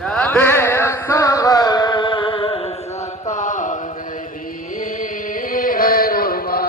यादे असगर सता रही है रुबा।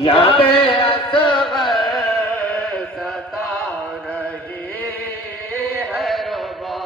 यादे असगर सता रही है रुबा।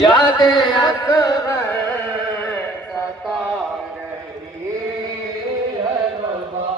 यादे असगर सता रही है रुबा।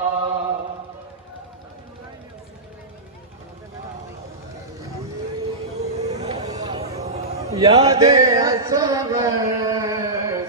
यादे असगर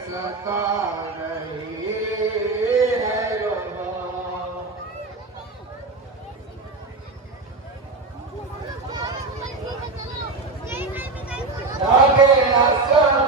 सता रही है रुबा। यादे असगर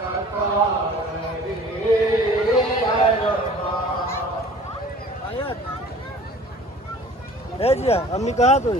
सता रही है रुबा। है जी अम्मी कहाँ तो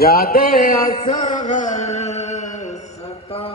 यादे असगर सता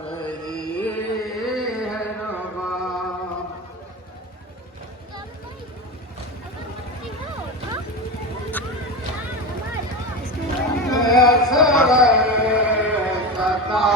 रही है रुबा। असगर सता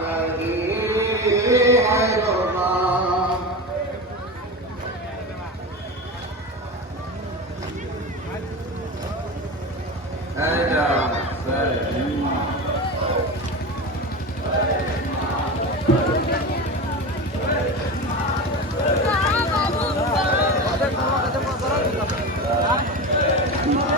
रही है रुबा।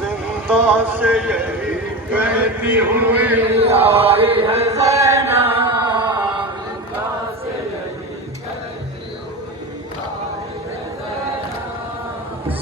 जिंदा से यही कहती हुई आई है ज़ैना।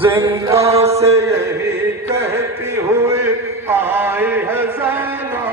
जिंदा से यही कहती हुई आई है ज़ैना।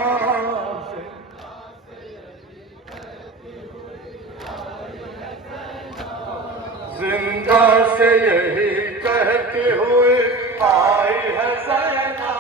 जिंदा से यही कहती हुई आई है ज़ैना।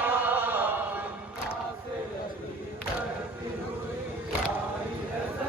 जिंदा से यही कहते हुए आई है ज़ैना।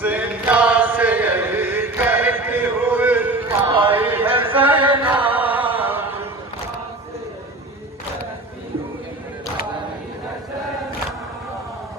जिंदा से यही कहते हुए आई है ज़ैना।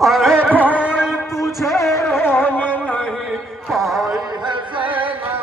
अरे भाई तुझे रोन नहीं पाई है ज़ैना।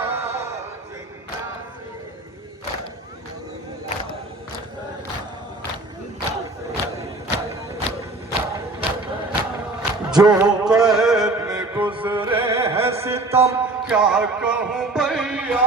जो कैद में गुजरे हैं सितम क्या कहूँ भैया।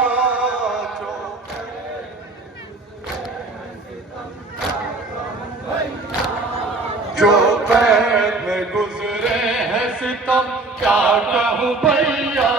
जो कैद में गुजरे हैं सितम क्या कहूँ भैया।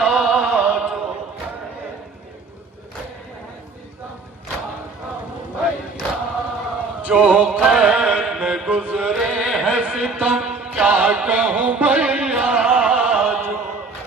जो कैद में गुजरे हैं सितम क्या कहूँ भैया।